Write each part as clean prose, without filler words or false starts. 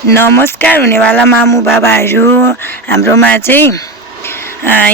नमस्कार हुनेवाला मामु बाबाहरू हाम्रोमा चाहिँ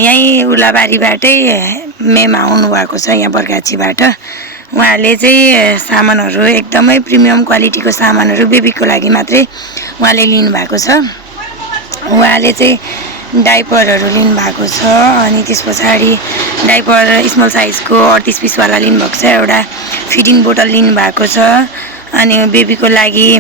यहीँ उलाबारीबाटै मेम आउनुभएको छ यहाँ बरगाछीबाट। उहाँले चाहिँ सामानहरू एकदमै प्रिमियम क्वालिटीको सामानहरू बेबीको लागि मात्रै उहाँले लिनुभएको छ। उहाँले चाहिँ डाइपरहरू लिनुभएको छ अनि त्यस पछाडि डाइपर स्मल साइजको 38 पिसवाला लिनुभएको छ। एउटा फिडिङ बोतल लिनुभएको छ अनि बेबीको लागि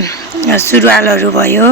सुरुवालहरू भयो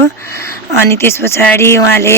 अनि त्यस पछाडि उहाँले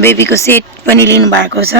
बेबीको सेट पनि लिनुभएको छ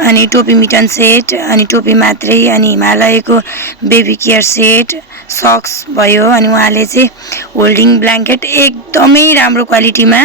अनि टोपी मिटन सेट अनि टोपी मात्रै अनि हिमालयको बेबी केयर सेट सक्स भयो अनि उहाँले चाहिँ होल्डिङ ब्ल्याङ्केट एकदमै राम्रो क्वालिटीमा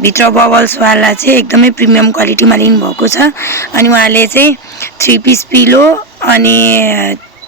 भित्र बबल्सवाला चाहिँ एकदमै प्रिमियम क्वालिटीमा लिनुभएको छ अनि उहाँले चाहिँ 3 पिस पिलो अनि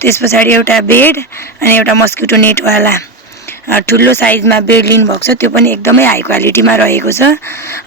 त्यस पछाडि एउटा बेड अनि एउटा मस्किटो नेटवाला ठुलो साइजमा बेड लिनुभएको छ। त्यो पनि एकदमै हाई क्वालिटीमा रहेको छ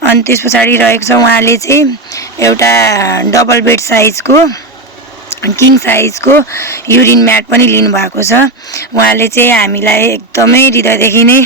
अनि त्यस पछाडि रहेको छ उहाँले चाहिँ एउटा डबल बेड साइजको किङ साइजको युरिन म्याट पनि लिनुभएको छ। उहाँले चाहिँ हामीलाई एकदमै हृदयदेखि नै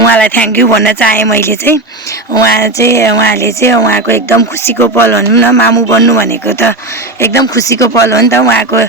उहाँलाई थ्याङ्क यू भन्न चाहेँ मैले चाहिँ। उहाँले चाहिँ उहाँको एकदम खुसीको पल भनौँ न, मामु बन्नु भनेको त एकदम खुसीको पल हो नि त। उहाँको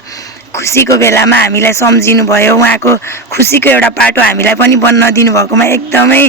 खुसीको बेलामा हामीलाई सम्झिनु भयो, उहाँको खुसीको एउटा पाटो हामीलाई पनि बन्न दिनुभएकोमा एकदमै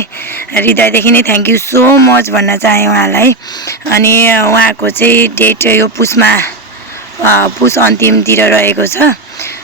हृदयदेखि नै थ्याङ्क यू सो मच भन्न चाहेँ उहाँलाई। अनि उहाँको चाहिँ डेट यो पुस अन्तिमतिर रहेको छ।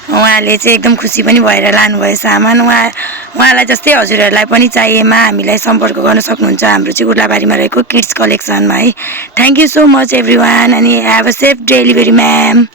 उहाँले चाहिँ एकदम खुसी पनि भएर लानुभयो सामान। उहाँलाई जस्तै हजुरहरूलाई पनि चाहिएमा हामीलाई सम्पर्क गर्न सक्नुहुन्छ हाम्रो चाहिँ उर्लाबारीमा रहेको किड्स कलेक्सनमा है। Thank you so much everyone अनि have a safe delivery ma'am.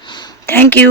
Thank you.